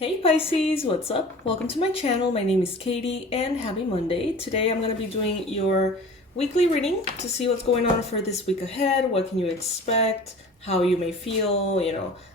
Hey Pisces, what's up? Welcome to my channel. My name is Katie and happy Monday. Today I'm going to be doing your weekly reading to see what's going on for this week ahead, what can you expect, how you may feel,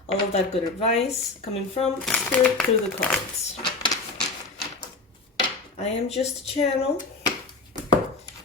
all of that good advice coming from Spirit through the cards. I am just a channel,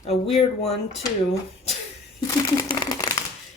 a weird one too,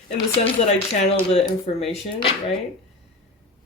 in the sense that I channel the information, right?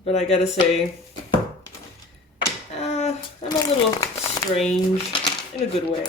But I gotta say, I'm a little strange in a good way.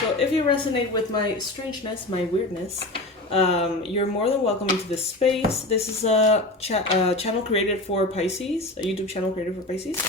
So if you resonate with my strangeness, my weirdness, you're more than welcome into this space. This is a channel created for Pisces, a YouTube channel created for Pisces.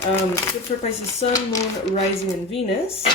Good for Pisces Sun, Moon, Rising, and Venus.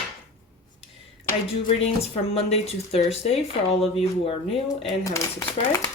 I do readings from Monday to Thursday for all of you who are new and haven't subscribed.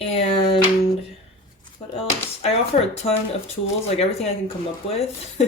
And what else? I offer a ton of tools, like everything I can come up with,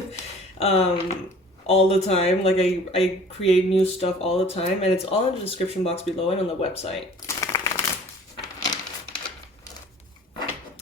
all the time. Like I create new stuff all the time, and it's all in the description box below and on the website.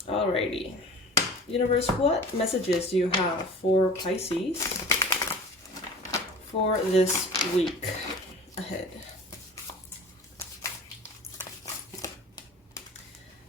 Alrighty. Universe, what messages do you have for Pisces for this week ahead?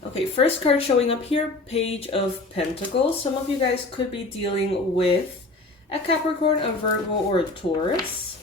Okay, first card showing up here, Page of Pentacles. Some of you guys could be dealing with a Capricorn, a Virgo, or a Taurus.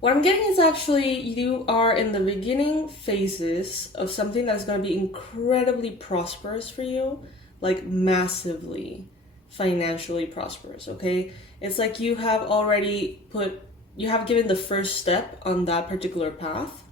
What I'm getting is actually you are in the beginning phases of something that's going to be incredibly prosperous for you, like massively financially prosperous, okay? It's like you have already given the first step on that particular path.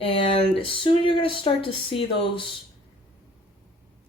And soon you're going to start to see those,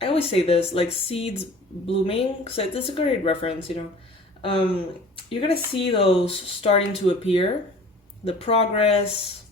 I always say this, like seeds blooming, because it's a great reference, You're going to see those starting to appear, the progress.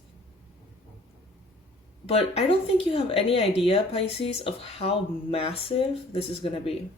But I don't think you have any idea, Pisces, of how massive this is going to be.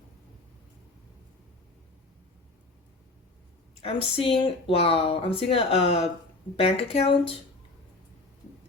I'm seeing a bank account.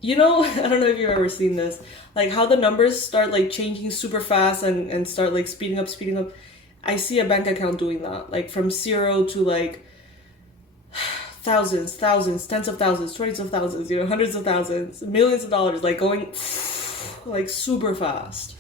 I don't know if you've ever seen this, like how the numbers start like changing super fast and start like speeding up. I see a bank account doing that, like from 0 to like thousands, tens of thousands, 20s of thousands, hundreds of thousands, millions of dollars, like going like super fast.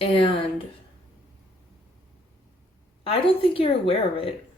And I don't think you're aware of it.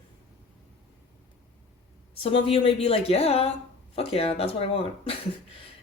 Some of you may be like, yeah, fuck yeah, that's what I want.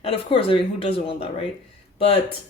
And of course, who doesn't want that, right? But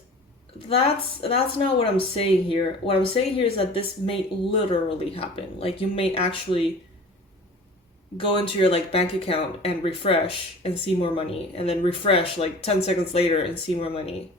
that's not what I'm saying here. What I'm saying here is that this may literally happen. Like you may actually go into your like bank account and refresh and see more money, and then refresh like 10 seconds later and see more money.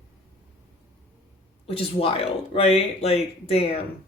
Which is wild, right? Like, damn.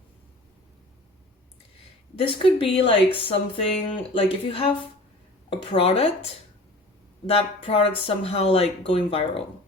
This could be like something, like if you have a product, that product somehow like going viral,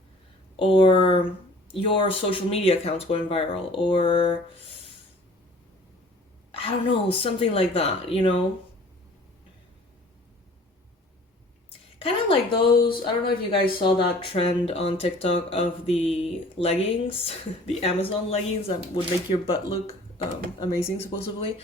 or your social media accounts going viral, or I don't know, something like that, Kind of like those, I don't know if you guys saw that trend on TikTok of the leggings, the Amazon leggings that would make your butt look amazing, supposedly.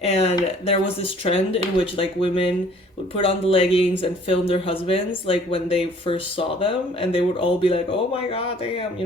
And there was this trend in which like women would put on the leggings and film their husbands like when they first saw them, and they would all be like, oh my god, damn,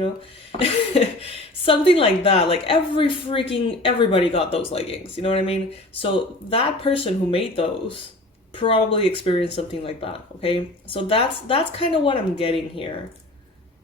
something like that. Like everybody got those leggings, you know what I mean? So that person who made those probably experienced something like that, okay? So that's kind of what I'm getting here.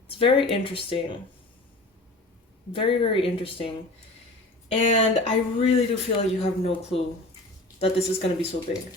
It's very interesting. Very, very interesting. And I really do feel like you have no clue that this is going to be so big.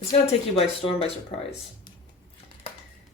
It's going to take you by storm, by surprise.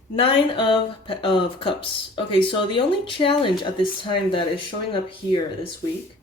9 of Cups. Okay, so the only challenge at this time that is showing up here this week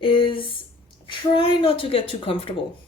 is try not to get too comfortable.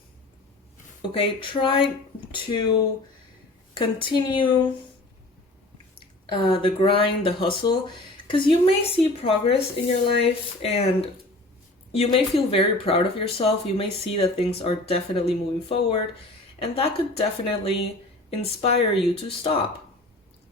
Okay, try to continue the grind, the hustle. Because you may see progress in your life and you may feel very proud of yourself. You may see that things are definitely moving forward, and that could definitely inspire you to stop.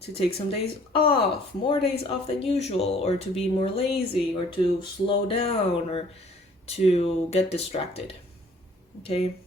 to take some days off, more days off than usual, or to be more lazy, or to slow down, or to get distracted. Okay?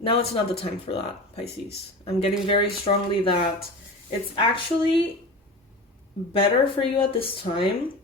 Now it's not the time for that, Pisces. I'm getting very strongly that it's actually better for you at this time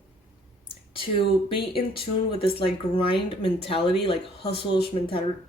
to be in tune with this like grind mentality, like hustle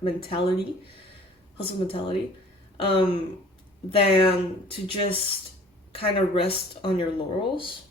mentality, than to just kind of rest on your laurels.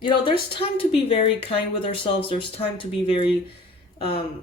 You know, there's time to be very kind with ourselves. There's time to be very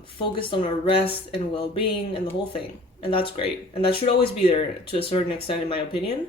focused on our rest and well-being and the whole thing. And that's great. And that should always be there to a certain extent, in my opinion.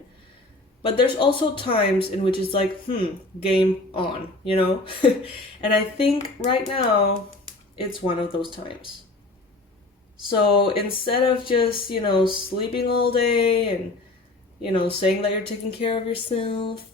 But there's also times in which it's like, game on, you know? And I think right now, it's one of those times. So instead of just, you know, sleeping all day and, you know, saying that you're taking care of yourself,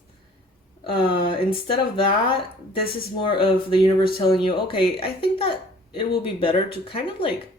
instead of that, this is more of the universe telling you, okay, I think that it will be better to kind of like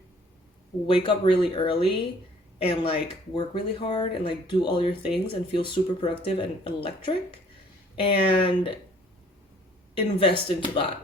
wake up really early and like work really hard and like do all your things and feel super productive and electric and invest into that.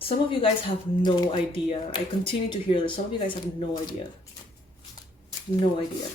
Some of you guys have no idea. I continue to hear this. Some of you guys have no idea. No idea.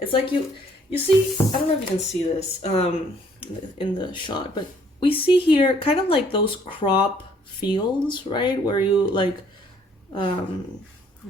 It's like you see, I don't know if you can see this in the shot, but we see here kind of like those crop fields, right? Where you like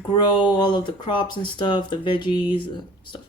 grow all of the crops and stuff, the veggies, stuff.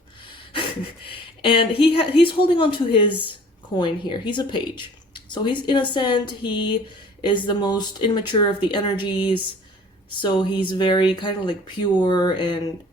And he's holding on to his coin here. He's a page. So he's innocent. He is the most immature of the energies. So he's very kind of like pure and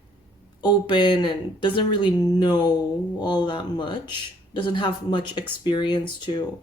open and doesn't really know all that much. Doesn't have much experience to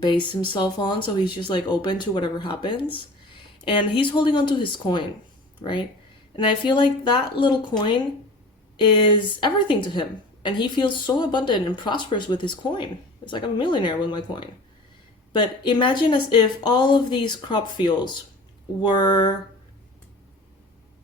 base himself on. So he's just like open to whatever happens. And he's holding onto his coin, right? And I feel like that little coin is everything to him. And he feels so abundant and prosperous with his coin. It's like I'm a millionaire with my coin. But imagine as if all of these crop fields were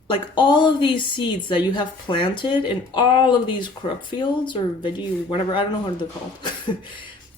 like all of these seeds that you have planted in all of these crop fields or veggie, whatever, I don't know how they're called.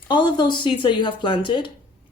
All of those seeds that you have planted,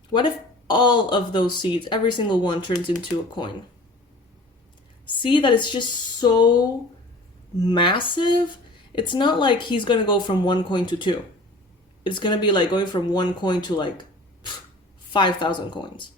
what if all of those seeds, every single one, turns into a coin? See that it's just so massive. It's not like he's going to go from 1 coin to 2. It's going to be like going from 1 coin to like 5,000 coins.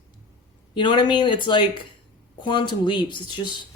You know what I mean? It's like quantum leaps. It's just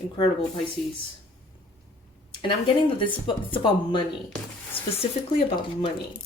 incredible, Pisces. And I'm getting that it's about money. Specifically about money.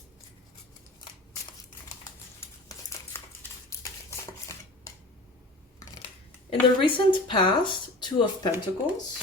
In the recent past, 2 of Pentacles.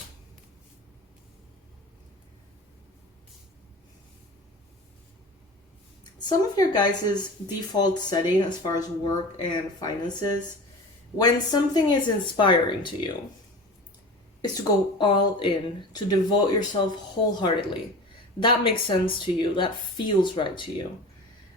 Some of your guys' default setting as far as work and finances, when something is inspiring to you, is to go all in, to devote yourself wholeheartedly. That makes sense to you. That feels right to you.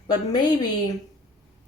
But maybe,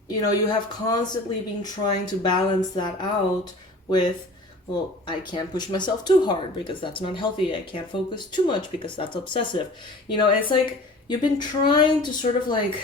you know, you have constantly been trying to balance that out with, well, I can't push myself too hard because that's not healthy. I can't focus too much because that's obsessive. You know, it's like you've been trying to sort of like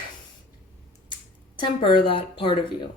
temper that part of you.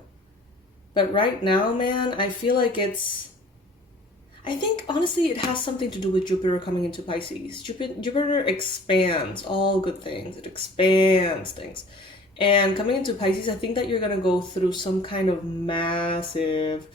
But right now, man, I feel like I think honestly it has something to do with Jupiter coming into Pisces. Jupiter expands all good things. It expands things. And coming into Pisces, I think that you're going to go through some kind of massive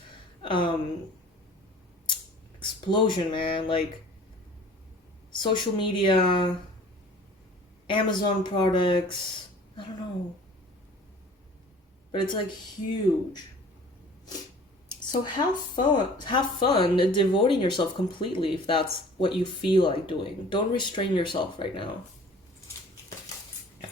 explosion, man. Like social media, Amazon products, I don't know. But it's like huge. So have fun devoting yourself completely if that's what you feel like doing. Don't restrain yourself right now.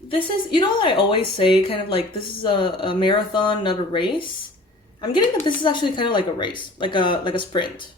This is, you know what I always say, kind of like this is a marathon, not a race. I'm getting that this is actually kind of like a race, like a sprint.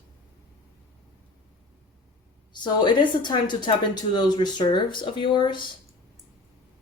So it is the time to tap into those reserves of yours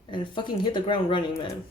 and fucking hit the ground running, man.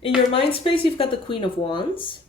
In your mind space, you've got the Queen of Wands.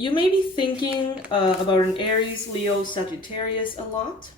you may be thinking about an Aries, Leo, Sagittarius a lot.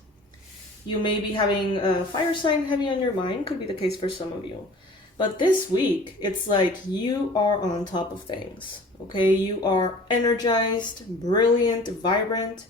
You may be having a fire sign heavy on your mind. Could be the case for some of you. But this week, it's like you are on top of things, okay? You are energized, brilliant, vibrant.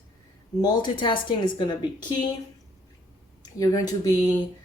Multitasking is going to be key. You're going to be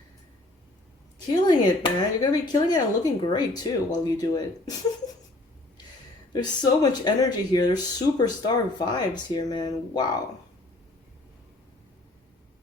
killing it, man. You're going to be killing it and looking great, too, while you do it. There's so much energy here. There's superstar vibes here, man. Wow.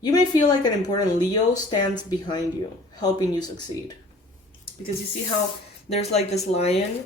You may feel like an important Leo stands behind you, helping you succeed. Because you see how there's like this lion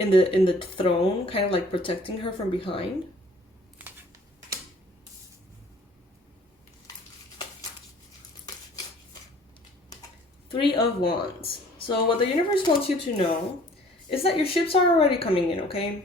in the throne, kind of like protecting her from behind. Three of Wands. So what the universe wants you to know is that your ships are already coming in, okay?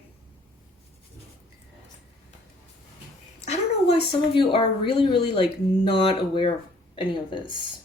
I don't know why some of you are really, really like not aware of any of this.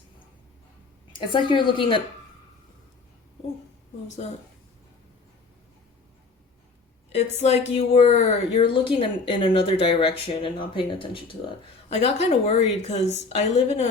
It's like you're looking at... Oh, what was that? It's like you're looking in another direction and not paying attention to that. I got kind of worried because I live in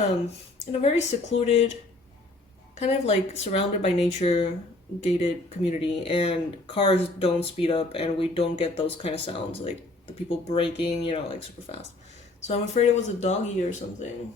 a very secluded, kind of like surrounded by nature, gated community, and cars don't speed up and we don't get those kind of sounds like the people braking, you know, like super fast. So I'm afraid it was a doggy or something.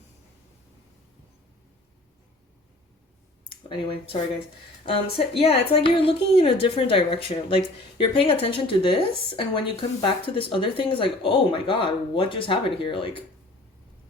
Anyway, sorry guys. So yeah, it's like you're looking in a different direction. Like you're paying attention to this, and when you come back to this other thing, it's like, oh my god, what just happened here? Like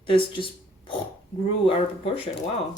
this just grew out of proportion. Wow.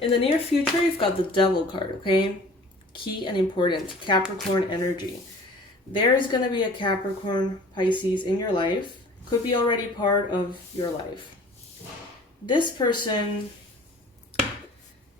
In the near future, you've got the Devil card, okay? Key and important, Capricorn energy. There's gonna be a Capricorn Pisces in your life. Could be already part of your life. This person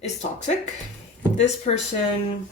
is toxic. This person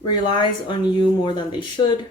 relies on you more than they should.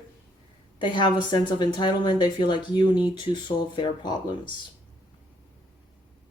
They have a sense of entitlement. They feel like you need to solve their problems.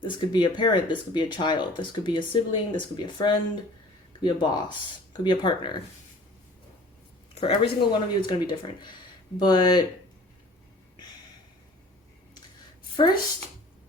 This could be a parent, this could be a child, this could be a sibling, this could be a friend, could be a boss, could be a partner. For every single one of you, it's going to be different. But first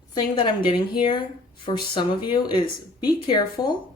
thing that I'm getting here for some of you is be careful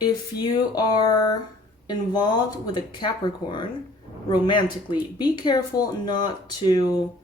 if you are involved with a Capricorn romantically. Be careful not to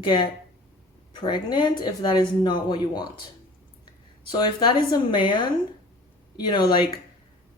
get pregnant if that is not what you want. So if that is a man, you know, like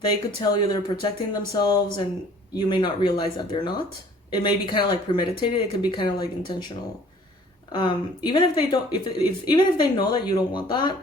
they could tell you they're protecting themselves and you may not realize that they're not. It may be kind of like premeditated. It could be kind of like intentional. Even if they don't, even if they know that you don't want that,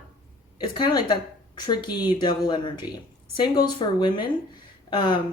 it's kind of like that tricky devil energy. Same goes for women. I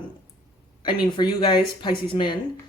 mean, for you guys, Pisces men,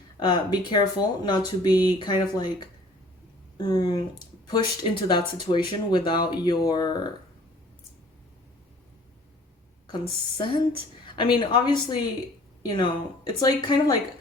be careful not to be kind of like pushed into that situation without your consent. I mean, obviously, you know, it's like kind of like,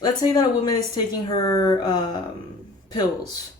let's say that a woman is taking her pills,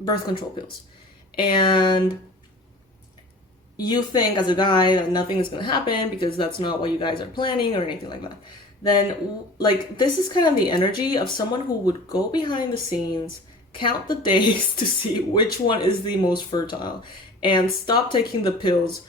birth control pills, and you think as a guy that nothing is going to happen because that's not what you guys are planning or anything like that. Then, like, this is kind of the energy of someone who would go behind the scenes, count the days to see which one is the most fertile, and stop taking the pills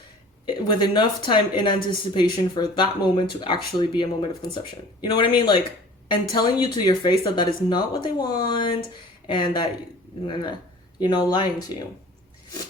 with enough time in anticipation for that moment to actually be a moment of conception. You know what I mean? Like, and telling you to your face that that is not what they want, and that, you know, lying to you.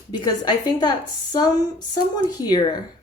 Because I think that someone here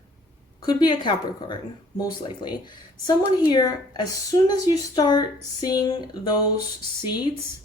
could be a Capricorn, most likely. Someone here, as soon as you start seeing those seeds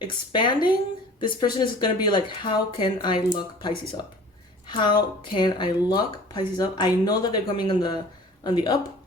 expanding, this person is going to be like, how can I lock Pisces up? How can I lock Pisces up? I know that they're coming on the up.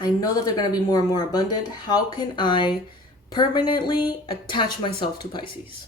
I know that they're going to be more and more abundant. How can I permanently attach myself to Pisces?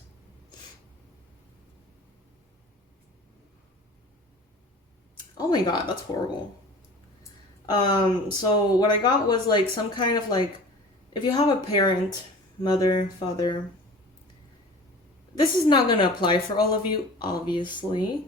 Oh my god, that's horrible. So what I got was like some kind of like, if you have a parent, mother, father, this is not going to apply for all of you, obviously.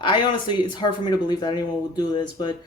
I honestly, it's hard for me to believe that anyone would do this, but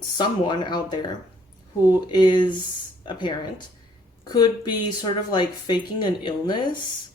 someone out there who is a parent could be sort of like faking an illness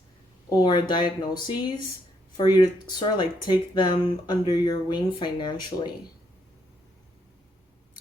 or a diagnosis for you to sort of like take them under your wing financially.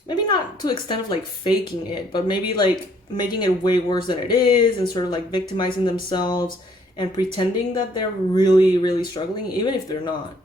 Maybe not to the extent of like faking it, but maybe like making it way worse than it is and sort of like victimizing themselves and pretending that they're really, really struggling, even if they're not.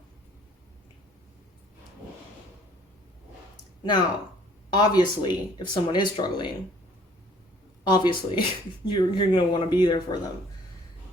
Now, obviously, if someone is struggling, obviously, you're gonna want to be there for them.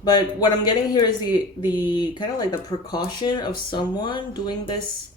But what I'm getting here is the kind of like the precaution of someone doing this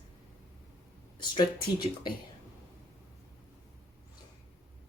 strategically.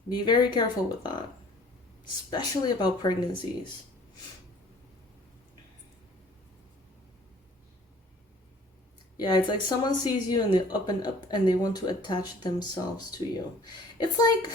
Be very careful with that, especially about pregnancies. Yeah, it's like someone sees you in the up and up and they want to attach themselves to you. It's like,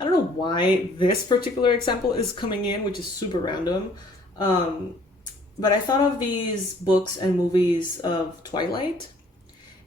I don't know why this particular example is coming in, which is super random. But I thought of these books and movies of Twilight.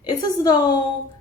It's as though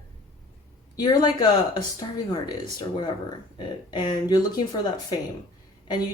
you're like a starving artist or whatever, and you're looking for that fame. And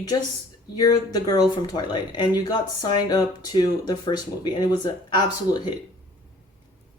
you're the girl from Twilight, and you got signed up to the first movie, and it was an absolute hit.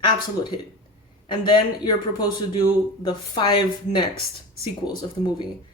Absolute hit. And then you're proposed to do the 5 next sequels of the movie.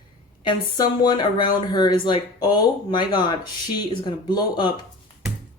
And someone around her is like, oh my god, she is gonna blow up,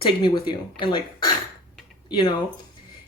take me with you. And like, you know,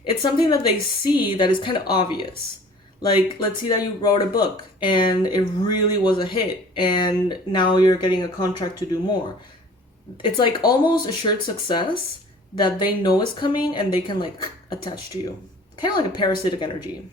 it's something that they see that is kind of obvious. Like, let's see that you wrote a book and it really was a hit and now you're getting a contract to do more. It's like almost assured success that they know is coming and they can like attach to you. Kind of like a parasitic energy.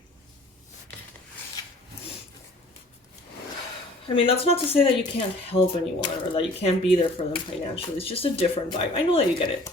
I mean, that's not to say that you can't help anyone or that you can't be there for them financially. It's just a different vibe. I know that you get it.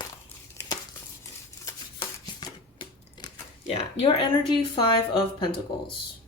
Yeah, your energy, 5 of Pentacles.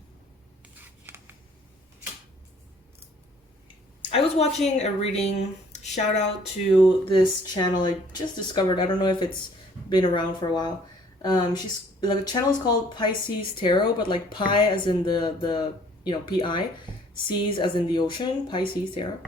I was watching a reading. Shout out to this channel I just discovered. I don't know if it's been around for a while. The channel is called Pisces Tarot, but like pi as in the P-I, seas as in the ocean, Pisces Tarot.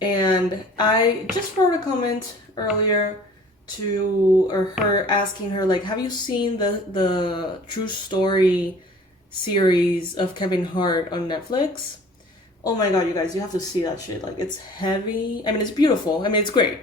And I just wrote a comment earlier to her asking her, like, have you seen the True Story series of Kevin Hart on Netflix? Oh my god, you guys, you have to see that shit. Like, it's heavy. I mean, it's beautiful. I mean, it's great,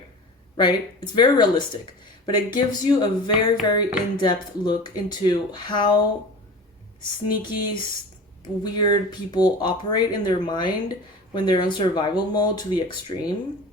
right? It's very realistic. But it gives you a very, very in-depth look into how sneaky, weird people operate in their mind when they're in survival mode to the extreme.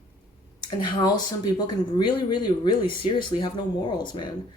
And how some people can really, really, really seriously have no morals, man.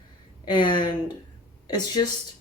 And it's just,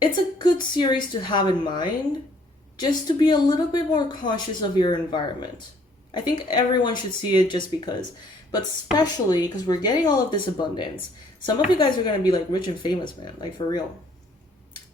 it's a good series to have in mind, just to be a little bit more conscious of your environment. I think everyone should see it just because. But especially because we're getting all of this abundance. Some of you guys are going to be like rich and famous, man. Like, for real.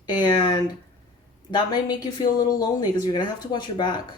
And that might make you feel a little lonely because you're going to have to watch your back.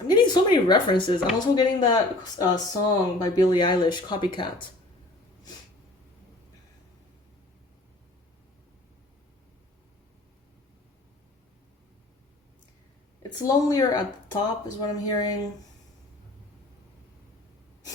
I'm getting so many references. I'm also getting that song by Billie Eilish, Copycat. It's lonelier at the top is what I'm hearing.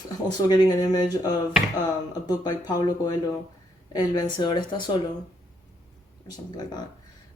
I'm also getting an image of a book by Paulo Coelho, El vencedor está solo, or something like that.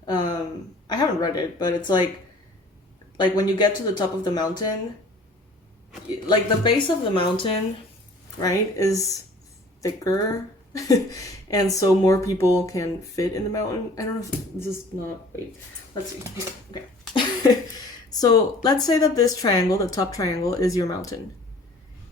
I haven't read it, but it's like when you get to the top of the mountain, like the base of the mountain, right, is thicker. And so more people can fit in the mountain. I don't know if this is not, wait, let's see. Okay. So let's say that this triangle, the top triangle, is your mountain.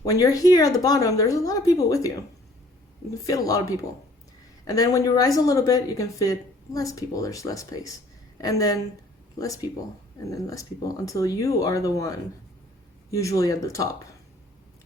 When you're here at the bottom, there's a lot of people with you. You can fit a lot of people. And then when you rise a little bit, you can fit less people. There's less space. And then less people. And then less people. Until you are the one, usually at the top.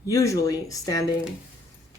Usually standing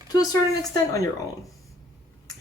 to a certain extent on your own.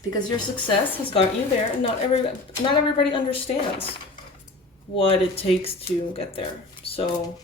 Because your success has gotten you there, and not everybody understands what it takes to get there. So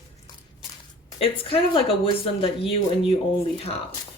it's kind of like a wisdom that you and you only have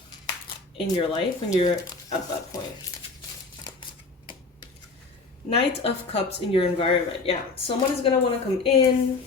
in your life when you're at that point. Knight of Cups in your environment. Yeah, someone is gonna want to come in.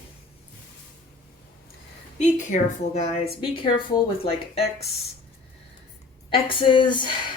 Be careful, guys. Be careful with like exes.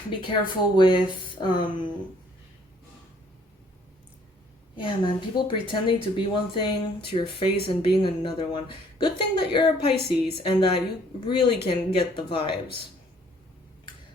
Be careful with yeah, man, people pretending to be one thing to your face and being another one. Good thing that you're a Pisces and that you really can get the vibes.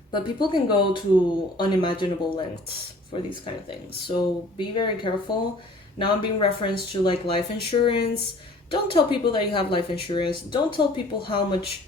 But people can go to unimaginable lengths for these kind of things. So be very careful. Now I'm being referenced to like life insurance. Don't tell people that you have life insurance. Don't tell people how much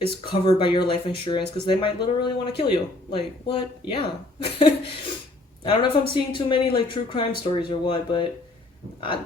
is covered by your life insurance, because they might literally want to kill you. Like, what? Yeah. I don't know if I'm seeing too many like true crime stories or what, but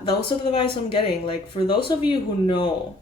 those are the vibes I'm getting. Like, for those of you who know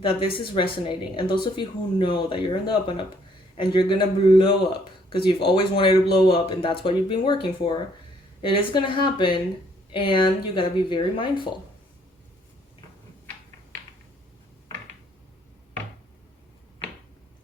that this is resonating, and those of you who know that you're in the up and up and you're gonna blow up because you've always wanted to blow up and that's what you've been working for, it is gonna happen, and you gotta be very mindful.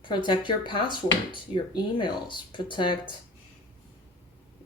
Protect your passwords, your emails, protect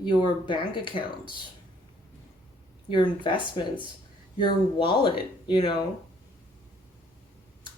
your bank accounts, your investments, your wallet, you know.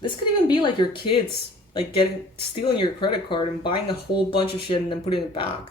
This could even be like your kids, like stealing your credit card and buying a whole bunch of shit and then putting it back.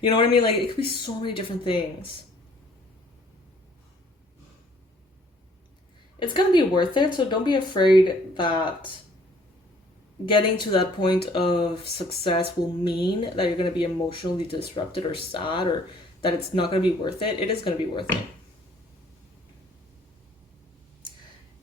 You know what I mean? Like, it could be so many different things. It's gonna be worth it, so don't be afraid that getting to that point of success will mean that you're going to be emotionally disrupted or sad, or that it's not going to be worth it. It is going to be worth it.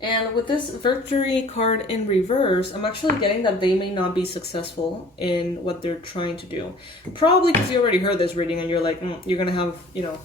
And with this Victory card in reverse, I'm actually getting that they may not be successful in what they're trying to do. Probably because you already heard this reading and you're like, you're going to have, you know,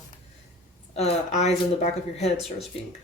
eyes on the back of your head, so to speak.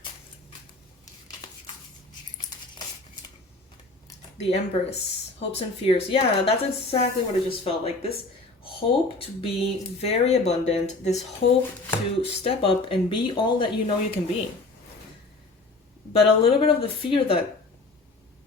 The Empress, hopes and fears. Yeah, that's exactly what I just felt like. This hope to be very abundant, this hope to step up and be all that you know you can be. But a little bit of the fear that,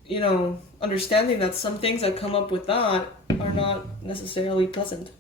you know, understanding that some things that come up with that are not necessarily pleasant.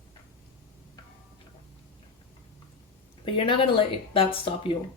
But you're not going to let that stop you.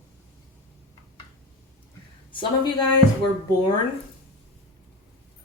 Some of you guys were born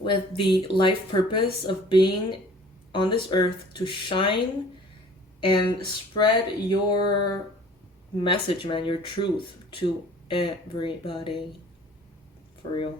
with the life purpose of being on this earth to shine and spread your message, man, your truth to everybody. For real.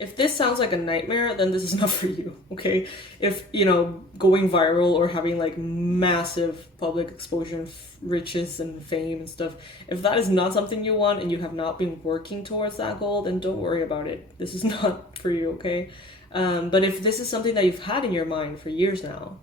If this sounds like a nightmare, then this is not for you, okay? If, you know, going viral or having like massive public exposure, riches and fame and stuff, if that is not something you want and you have not been working towards that goal, then don't worry about it. This is not for you, okay? But if this is something that you've had in your mind for years now,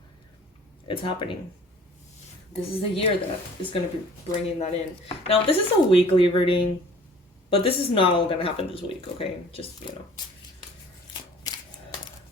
it's happening. This is the year that is going to be bringing that in. Now, this is a weekly reading, but this is not all going to happen this week, okay? Just, you know.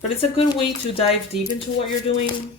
But it's a good week to dive deep into what you're doing.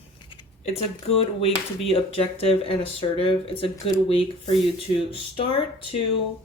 It's a good week to be objective and assertive. It's a good week for you to start to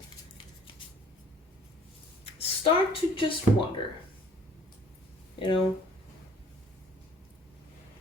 just wonder. You know?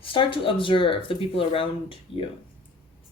Start to observe the people around you.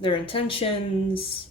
Their intentions,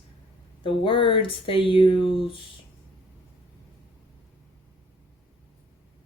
the words they use.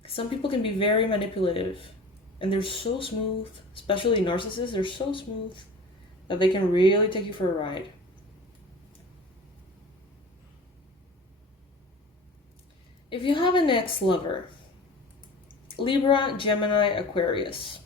Some people can be very manipulative. And they're so smooth, especially narcissists, they're so smooth that they can really take you for a ride. If you have an ex-lover, Libra, Gemini, Aquarius,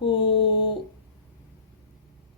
who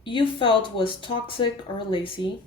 you felt was toxic or lazy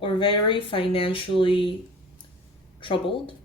or very financially troubled,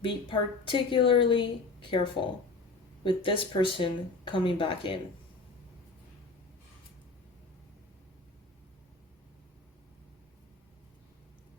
be particularly careful with this person coming back in.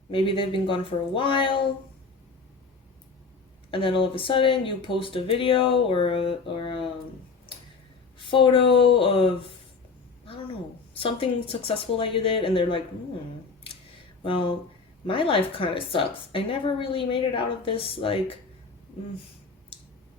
Maybe they've been gone for a while, and then all of a sudden you post a video or a photo of, I don't know, something successful that you did, and they're like, well, my life kind of sucks. I never really made it out of this, like,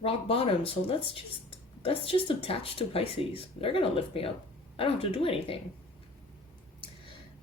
rock bottom, so let's just attach to Pisces. They're gonna lift me up. I don't have to do anything.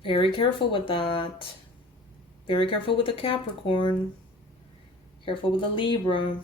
Very careful with that. Very careful with the Capricorn. Careful with the Libra.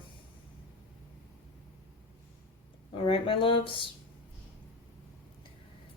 All right, my loves.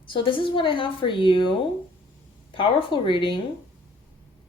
So this is what I have for you. Powerful reading.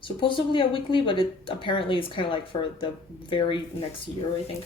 Supposedly a weekly, but it apparently is kind of like for the very next year, I think.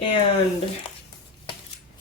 And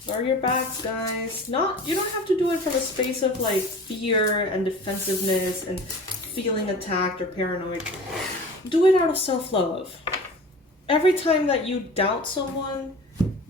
lower your backs, guys. You don't have to do it from a space of like fear and defensiveness and feeling attacked or paranoid. Do it out of self-love. Every time that you doubt someone,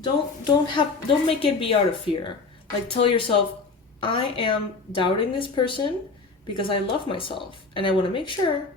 don't make it be out of fear. Like, tell yourself, I am doubting this person because I love myself and I want to make sure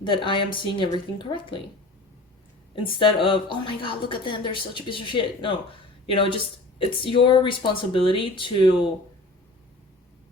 that I am seeing everything correctly. Instead of, oh my god, look at them, they're such a piece of shit. No, just, it's your responsibility to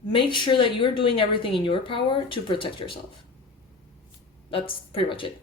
make sure that you're doing everything in your power to protect yourself. That's pretty much it.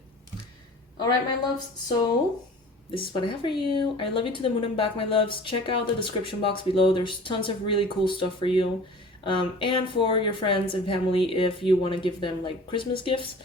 All right, my loves, so this is what I have for you. I love you to the moon and back, my loves. Check out the description box below. There's tons of really cool stuff for you. And for your friends and family, if you want to give them like Christmas gifts,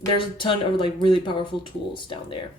there's a ton of like really powerful tools down there.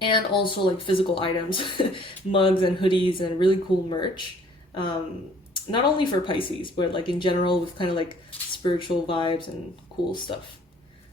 And also like physical items, mugs and hoodies and really cool merch. Not only for Pisces, but like in general with kind of like spiritual vibes and cool stuff.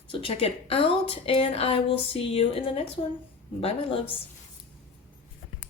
So check it out, and I will see you in the next one. Bye, my loves.